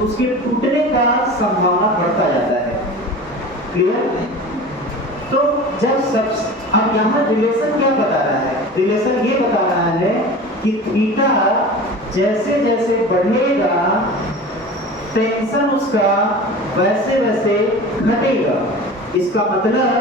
उसके टूटने का संभावना बढ़ता जाता है। क्लियर? तो जब सब, अब यहाँ रिलेशन क्या बता रहा है? रिलेशन ये बता रहा है कि थीटा जैसे जैसे बढ़ेगा टेंशन उसका वैसे वैसे घटेगा। इसका मतलब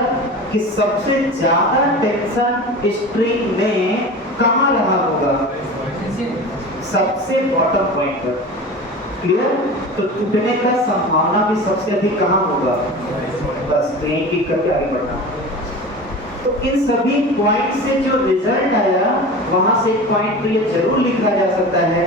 कि सबसे ज्यादा टेंशन स्ट्रिंग में कहाँ रहा होगा? सबसे बॉटम पॉइंट पर। क्लियर? तो टूटने का संभावना भी सबसे अधिक कहाँ होगा? बस कहीं की करके आगे बढ़ना। तो इन सभी पॉइंट से जो रिजल्ट आया वहां से एक पॉइंट तो ये जरूर लिखा जा सकता है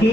कि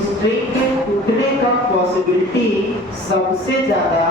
स्ट्रिंग के टूटने का पॉसिबिलिटी सबसे ज्यादा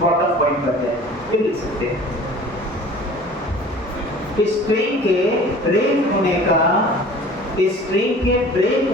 बॉटम पॉइंट पर है, ये लिख सकते हैं। स्ट्रिंग के ब्रेक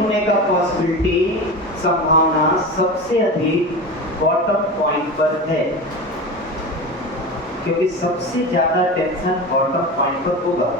होने का पॉसिबिलिटी संभावना सबसे अधिक बॉटम पॉइंट पर है, क्योंकि सबसे ज्यादा टेंशन बॉटम पॉइंट पर होगा,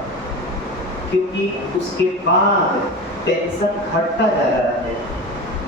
क्योंकि उसके बाद टेंशन घटता जा रहा है।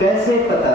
कैसे पता?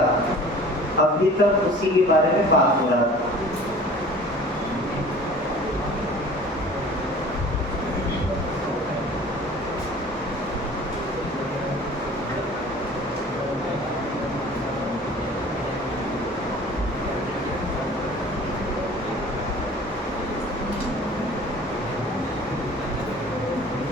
अभी तक उसी के बारे में बात हो रहा था।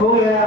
हो गया?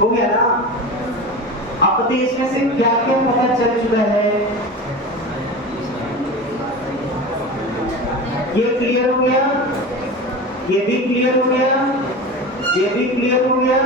हो गया ना? अब तो इसमें से क्या क्या पता चल चुका है? ये क्लियर हो गया, ये भी क्लियर हो गया, ये भी क्लियर हो गया,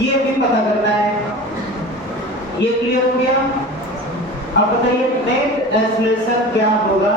ये भी पता करना है, ये क्लियर हो गया। अब बताइए नेट एक्सेलरेशन क्या होगा?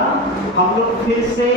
हम लोग फिर से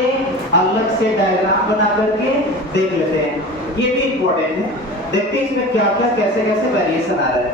अलग से डायग्राम बना करके देख लेते हैं, ये भी इंपॉर्टेंट है। देखते हैं इसमें क्या क्या कैसे कैसे वेरिएशन आ रहा है।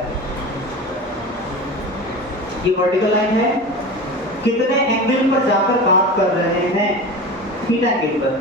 ये वर्टिकल लाइन है, कितने एंगल पर जाकर बात कर रहे हैं? थीटा एंगल पर,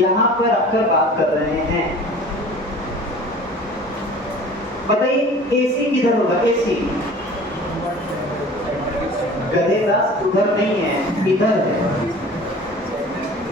यहां पर आकर बात कर रहे हैं। बताइए एसी किधर होगा? एसी गधे दास उधर नहीं है, इधर है।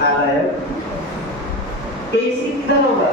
नालायक। एसी किधर होगा?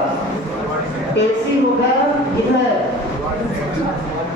एसी होगा इधर।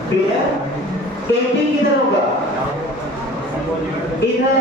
क्लियर? एटी किधर होगा? इधर।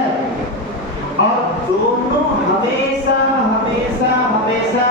और दोनों हमेशा हमेशा हमेशा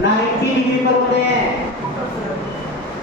90 डिग्री पर होते हैं।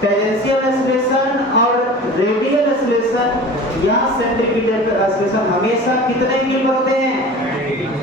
टेंजेंशियल एक्सेलरेशन और रेडियल एक्सेलरेशन या सेंट्रीपिटल एक्सेलरेशन हमेशा कितने एंगल पर होते हैं?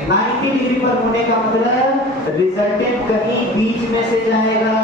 90 डिग्री पर होने का मतलब रिजल्टेंट कहीं बीच में से जाएगा।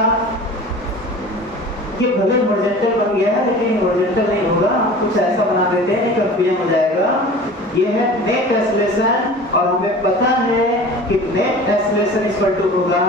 ये भले हॉरिजॉन्टल बन गया है लेकिन हॉरिजॉन्टल नहीं होगा, हम कुछ ऐसा बना देते हैं कंफ्यूजन हो जाएगा। ये है नेट एक्सेलरेशन और हमें पता है कि नेट एक्सेलरेशन इक्वल टू होगा,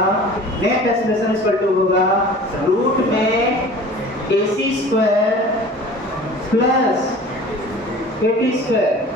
नेट एक्सेलरेशन इक्वल टू होगा रूट में AC square plus AT square.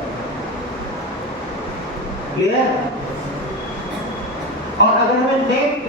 Clear? और अगर हमें नेट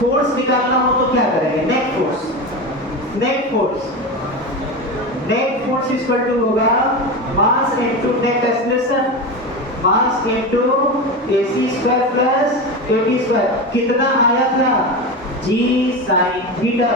फोर्स निकालना हो तो क्या करेंगे? Net force, net force, net force equal to होगा mass into net acceleration, mass into AC square plus AT square. कितना आया था? G sin theta.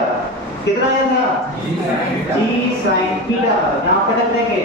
कितना आया था? G sin theta. यहाँ पटक देंगे।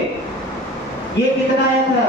ये कितना आया था?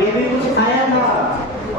ये भी कुछ आया था,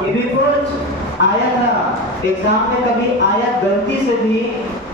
ये भी कुछ आया था। एग्जाम में कभी आया गलती से भी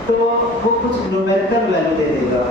तो वो कुछ न्यूमेरिकल वैल्यू दे देगा,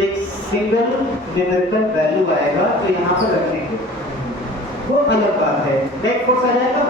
एक सिंगल न्यूमेरिकल वैल्यू आएगा तो यहाँ पर रखेंगे, वो अलग बात है। नेट फोर्स आ जाएगा।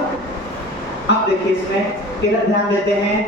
अब देखिए इसमें इधर ध्यान देते हैं,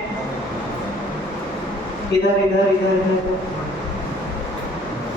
इधर इधर इधर इधर।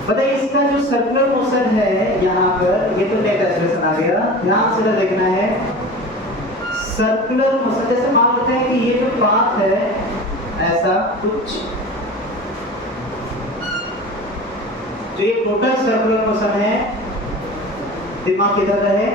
बताइए इसका जो सर्कुलर मोशन है यहाँ पर, ये तो नेट एक्सेलरेशन आ गया। ध्यान से देखना है सर्कुलर मोशन। जैसे मान लेते हैं कि ये जो पाथ है ऐसा कुछ, जो ये टोटल सर्कुलर मोशन है, दिमाग इधर है,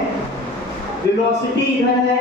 वेलोसिटी इधर है,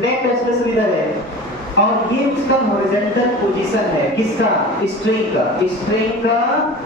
नेट एक्सेलरेशन इधर है और ये उसका हॉरिजॉन्टल पोजीशन है। किसका? स्ट्रिंग का। स्ट्रिंग का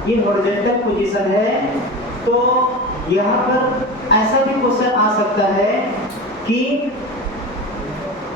ये हॉरिजॉन्टल पोजीशन है। तो यहाँ पर ऐसा भी क्वेश्चन आ सकता है कि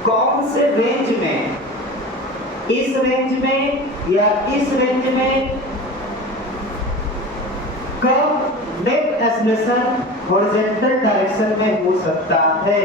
कौन से रेंज में, इस रेंज में या इस रेंज में कब नेट एक्सेलरेशन हॉरिजॉन्टल डायरेक्शन में हो सकता है।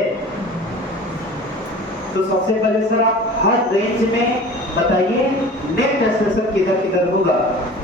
तो सबसे पहले सर आप हर रेंज में बताइए नेट एक्सेलरेशन किधर किधर होगा।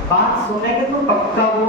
बात सुनेंगे तो पक्का वो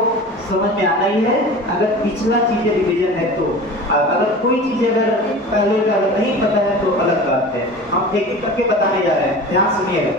समझ में आना ही है। अगर पिछला चीजें रिवीजन है तो, अगर कोई चीज अगर पहले का नहीं पता है तो अलग बात है। हम एक एक करके बताने जा रहे हैं, ध्यान सुनिएगा।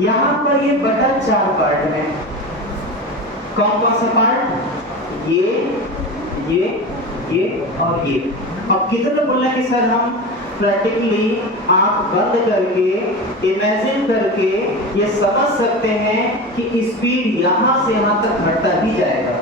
यहाँ पर ये बटा 4 पार्ट में, कौन कौन सा पार्ट? ये और ये। अब कितने बोलना कि सर हम प्रैक्टिकली आप बंद करके इमेजिन करके ये समझ सकते हैं कि स्पीड यहाँ से यहाँ तक घटता ही जाएगा।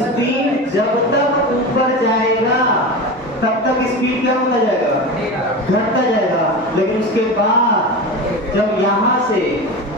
स्पीड जब तक ऊपर जाएगा तब तक स्पीड क्या होता जाएगा, घटता जाएगा। लेकिन उसके बाद जब यहाँ से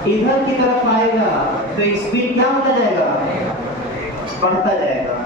इधर की तरफ आएगा तो स्पीड क्या होता जाएगा, बढ़ता जाएगा।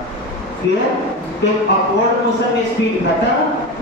क्लियर? एक अपवर्ड मोशन में स्पीड घटा,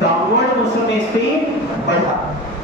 डाउनवर्ड मोशन में स्पीड बढ़ा।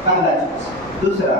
पहला चीज। दूसरा,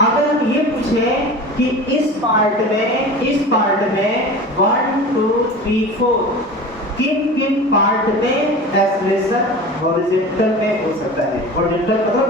अगर हम ये पूछें कि इस पार्ट में 1 2 3 4 किन पार्ट में एक्सेलरेशन हॉरिजॉन्टल में हो सकता है, हॉरिजॉन्टल मतलब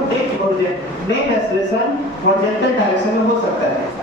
नेट एक्सेलरेशन हॉरिजॉन्टल डायरेक्शन में हो सकता है।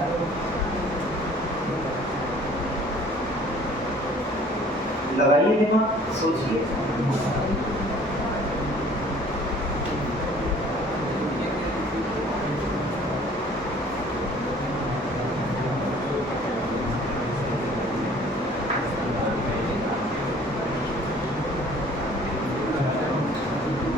लगाइए दिमाग, सोचिए।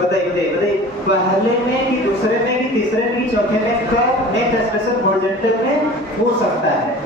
बताइए पहले में कि दूसरे में कि तीसरे में कि चौथे में कब नेट एक्सेलरेशन हॉरिजॉन्टल में हो सकता है?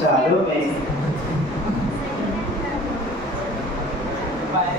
चारों में।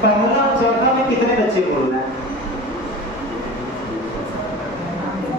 पहला और चौथा में कितने बच्चे बोलना है?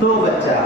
2 बच्चा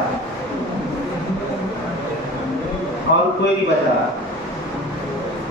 और कोई नहीं बचा।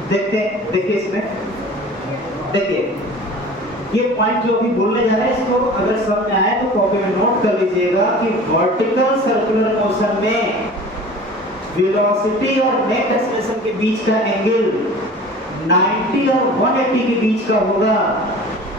देखिए इसमें देखिए ये पॉइंट जो अभी बोलने जा रहे हैं, इसको अगर समझ में आए तो कॉपी में नोट कर लीजिएगा कि वर्टिकल सर्कुलर मोशन में वेलोसिटी और नेट एक्सेलरेशन के बीच का एंगल 90 और 180 के बीच का होगा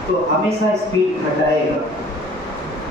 तो हमेशा स्पीड घटाएगा।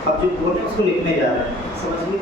अब जो बोले उसको लिखने जा रहे हैं, समझिए।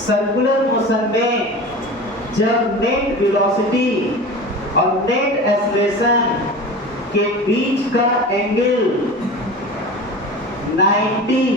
सर्कुलर मोशन में जब नेट वेलोसिटी और नेट एक्सेलरेशन के बीच का एंगल 90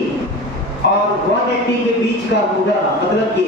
और 180 के बीच का होगा, मतलब ये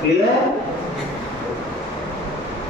क्लियर?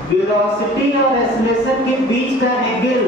वेलोसिटी और एक्सेलरेशन के बीच का एंगल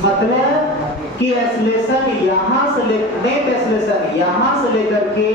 मतलब कि एक्सेलरेशन यहां से नेट एक्सेलरेशन यहां से लेकर के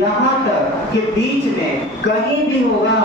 यहां तक के बीच में कहीं भी होगा,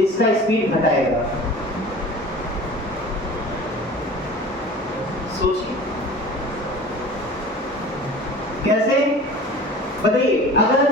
इसका स्पीड घटाएगा। सोचिए कैसे, बताइए। अगर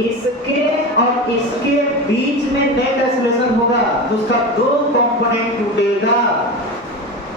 इसके और इसके बीच में नेट एक्सेलरेशन होगा तो उसका 2 कंपोनेंट टूटेगा।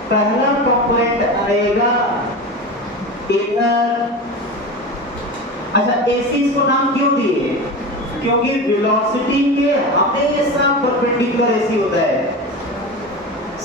पहला कंपोनेंट आएगा इधर। अच्छा, एसी इसको नाम क्यों दिए? क्योंकि वेलोसिटी के हमेशा परपेंडिकुलर एसी होता है।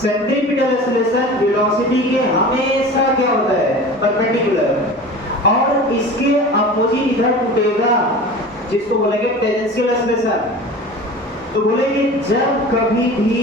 सेंट्रीपिटल एक्सेलरेशन वेलोसिटी के हमेशा क्या होता है, परपेंडिकुलर। और इसके अपोजिट इधर टूटेगा जिसको बोलेंगे टेंजेंशियल एक्सेलरेशन। तो बोलेंगे जब कभी भी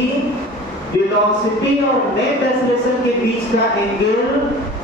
वेलोसिटी और नेट एक्सेलरेशन के बीच का एंगल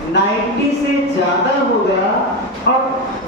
90 से ज्यादा होगा, और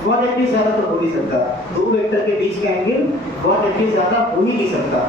180 ज्यादा तो हो नहीं सकता, 2 वेक्टर के बीच का एंगल 180 ज्यादा हो ही नहीं सकता।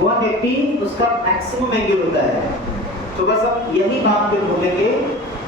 180 उसका मैक्सिमम एंगल होता है। तो बस अब यही बात पे बोलेंगे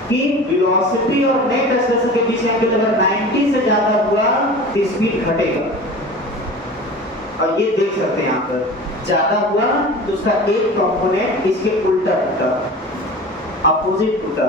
कि वेलोसिटी और नेट एक्सेलरेशन के बीच एंगल अगर 90 से ज्यादा हुआ तो स्पीड घटेगा। और ये देख सकते हैं यहाँ पर, ज्यादा हुआ तो उसका एक कंपोनेंट इसके उल्टा टूटा, अपोजिट टूटा।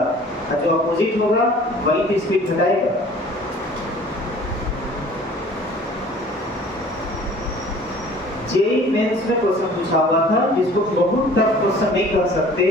जो अपोजिट होगा वही तो स्पीड घटाएगा। जेईई मेंस में क्वेश्चन पूछा हुआ था जिसको बहुत टफ क्वेश्चन नहीं कर सकते,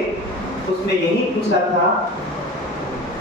उसमें यही पूछा था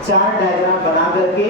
4 डायग्राम बना करके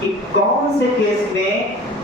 कि कौन से केस में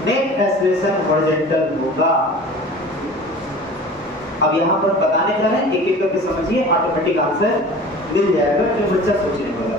नेट एक्सेलरेशन हॉरिजॉन्टल होगा। अब यहाँ पर बताने जा रहे हैं, एक एक करके समझिए, ऑटोमेटिक आंसर मिल जाएगा जो बच्चा सोचने वाला,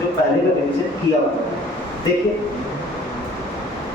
जो पहले का रिवीजन किया हुआ। देखिए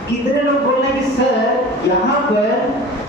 कितने लोग बोल रहे हैं कि सर यहाँ पर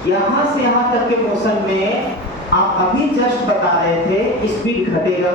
यहाँ से यहाँ तक के मोशन में आप अभी जस्ट बता रहे थे स्पीड घटेगा,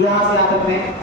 यहाँ से यहाँ तक में,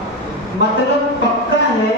मतलब पक्का है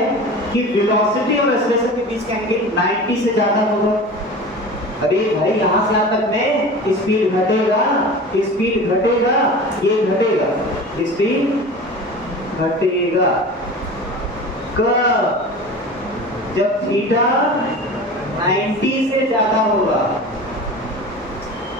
कि वेलोसिटी और एक्सेलरेशन के बीच का एंगल 90 से ज्यादा होगा। अरे भाई यहाँ से यहाँ तक में स्पीड घटेगा, स्पीड घटेगा, ये घटेगा, स्पीड घटेगा। कब? जब थीटा 90 से ज्यादा होगा।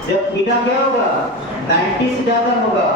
जब थीटा क्या होगा? 90 से ज्यादा होगा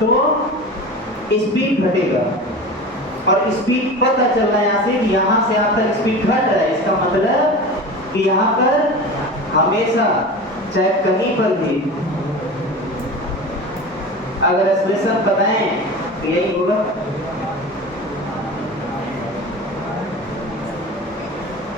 तो स्पीड घटेगा। और स्पीड पता चल रहा है यहाँ से, यहाँ से यहाँ तक स्पीड घट रहा है, इसका मतलब कि यहाँ पर हमेशा चाहे कहीं पर भी अगर एक्सप्रेशन बताएं तो यही होगा।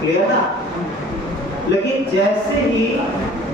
क्लियर ना? लेकिन जैसे ही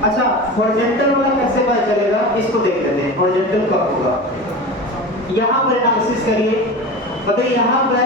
अच्छा हॉरिजॉन्टल वाला कैसे पता चलेगा, इसको देख लेते हैं। हॉरिजॉन्टल कब होगा? यहाँ पर एनालिसिस करिए, बताइए यहाँ पर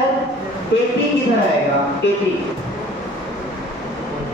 80 किधर आएगा? 80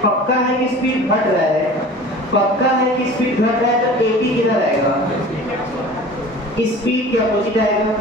पक्का है कि स्पीड घट रहा है, पक्का है कि स्पीड घट रहा है, तो 80 किधर आएगा? स्पीड के अपोजिट आएगा।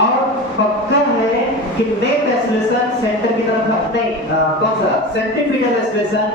और पक्का है कि नेट एक्सेलरेशन सेंटर की तरफ नहीं, कौन सा? सेंट्रीफ्यूगल एक्सेलरेशन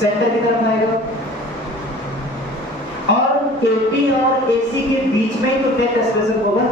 सेंटर की तरफ आएगा। और 80 और AC के बीच में तो नेट एक्सेलरेशन होगा,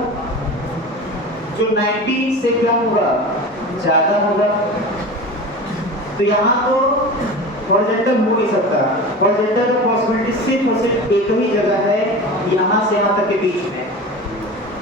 जो 90 से क्या होगा? ज्यादा होगा। तो यहाँ तो हॉरिजॉन्टल हो नहीं सकता। हॉरिजॉन्टल का पॉसिबिलिटी सिर्फ और सिर्फ एक ही जगह है, यहाँ से यहाँ तक के बीच में।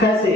कैसे?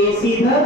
AC इधर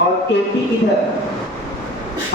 और 80 इधर।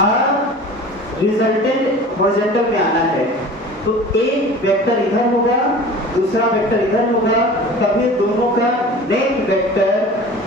अब रिजल्टेंट हॉरिजॉन्टल में आना है तो एक वेक्टर इधर होगा, दूसरा वेक्टर इधर होगा, तभी दोनों का नेट वेक्टर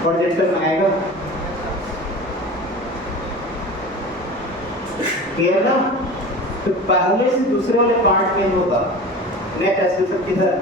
हॉरिजॉन्टल में आएगा। क्लियर ना? तो पहले से दूसरे वाले पार्ट में होगा नेट एक्सेलरेशन किधर?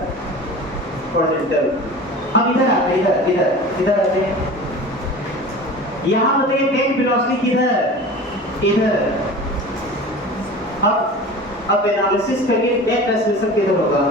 हॉरिजॉन्टल। हम इधर आते हैं, इधर इधर इधर आते हैं। यहाँ बताइए नेट वेलोसिटी किधर? इधर। अब एनालिसिस करिए नेट एक्सेलरेशन किधर होगा?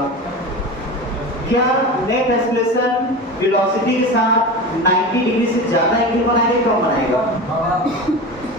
क्या नेट एक्सेलरेशन वेलोसिटी के साथ 90 डिग्री से ज्यादा एंगल बनाएगा, कम बनाएगा?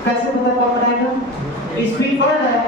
कैसे पता कम बनाएगा? स्पीड बढ़ रहा है।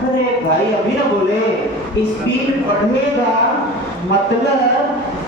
अरे भाई अभी ना बोले, स्पीड बढ़ेगा मतलब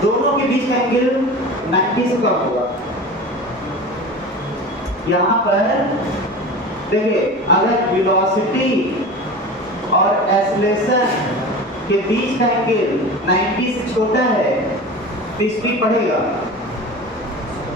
दोनों के बीच का एंगल 90 से कम होगा। यहाँ पर देखिए, अगर वेलोसिटी और एक्सेलरेशन के बीच का एंगल 90 से छोटा है तो स्पीड बढ़ेगा।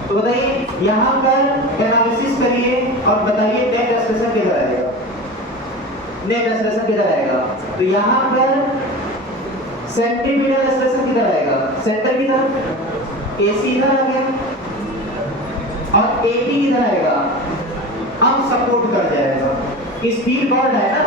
तो बताइए यहाँ पर एनालिसिस करिए और बताइए नेट एक्सेलरेशन किधर आएगा? नेट एक्सेलरेशन किधर आएगा? तो यहाँ पर सेंट्रीफ्यूगल एक्सेलरेशन किधर आएगा? सेंटर की तरफ। AC इधर आ गया और 80 इधर आएगा। अब सपोर्ट कर जाएगा। स्पीड बढ़ रहा है ना,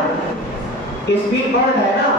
स्पीड बढ़ रहा है ना,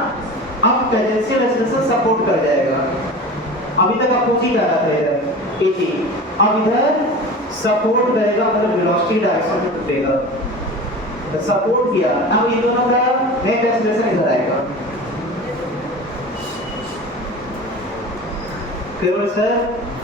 अब टेंजेंशियल एक्सेलरेशन सपोर्ट कर जाएगा। अभी तक अपोजिट आ रहा था इधर 80, अब इधर सपोर्ट करेगा, मतलब वेलोसिटी डायरेक्शन में टूटेगा। तो सपोर्ट किया, अब इन दोनों का नेट एक्सेलरेशन इधर आएगा। केवल सर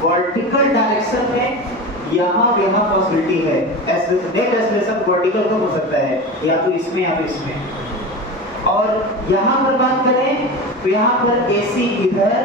वर्टिकल डायरेक्शन में यहाँ पॉसिबिलिटी है। नेट एक्सेलरेशन वर्टिकल कब हो सकता है? या तो इसमें या तो इसमें। और यहाँ पर बात करें तो यहाँ पर AC इधर,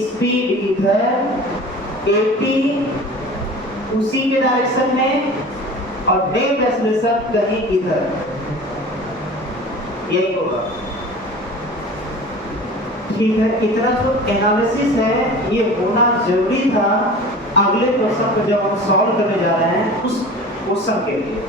स्पीड इधर, 80 उसी के डायरेक्शन में और नेट एक्सेलरेशन कहीं इधर, यही होगा। ठीक है, इतना जो एनालिसिस है ये होना जरूरी था अगले क्वेश्चन को जब हम सॉल्व करने जा रहे हैं उस क्वेश्चन के लिए।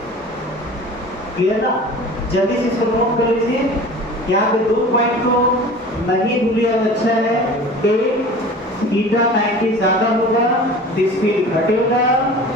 क्लियर ना? जल्दी से इसको नोट कर लीजिए। यहाँ पे 2 पॉइंट को नहीं भूलिए, अच्छा है। एक, थीटा 90 ज्यादा होगा तो स्पीड घटेगा,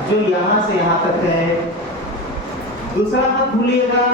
जो यहाँ से यहाँ तक है। दूसरा मत भूलिएगा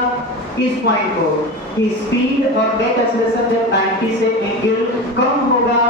इस पॉइंट को कि स्पीड और नेट एक्सेलरेशन जब 90 से एंगल कम होगा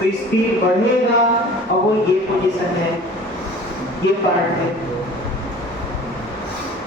तो स्पीड बढ़ेगा, और वो ये पोजीशन है, ये पार्ट है।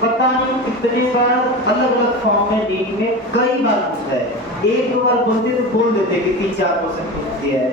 पता नहीं कितने बार अलग अलग फॉर्म में नीट में कई बार पूछा है। एक दो बार बोलते तो बोल देते कि 3-4 क्वेश्चन पूछ दिया है,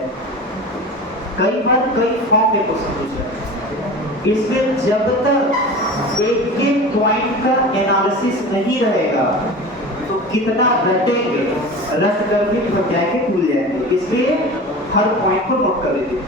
कई बार कई फॉर्म में क्वेश्चन पूछा है। इसलिए जब तक एक एक पॉइंट का एनालिसिस नहीं रहेगा तो कितना रटेंगे, रट कर भी थक जाएंगे, भूल जाएंगे, इसलिए हर पॉइंट को नोट कर लीजिए।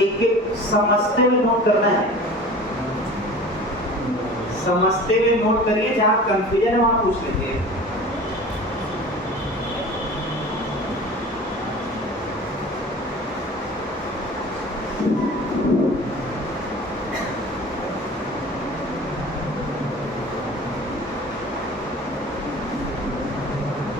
एक एक समझते हुए नोट करना है, समझते हुए नोट करिए, जहां कंफ्यूजन है वहां पूछ लीजिए।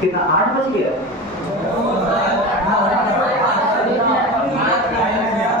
कितना 8 बज गया?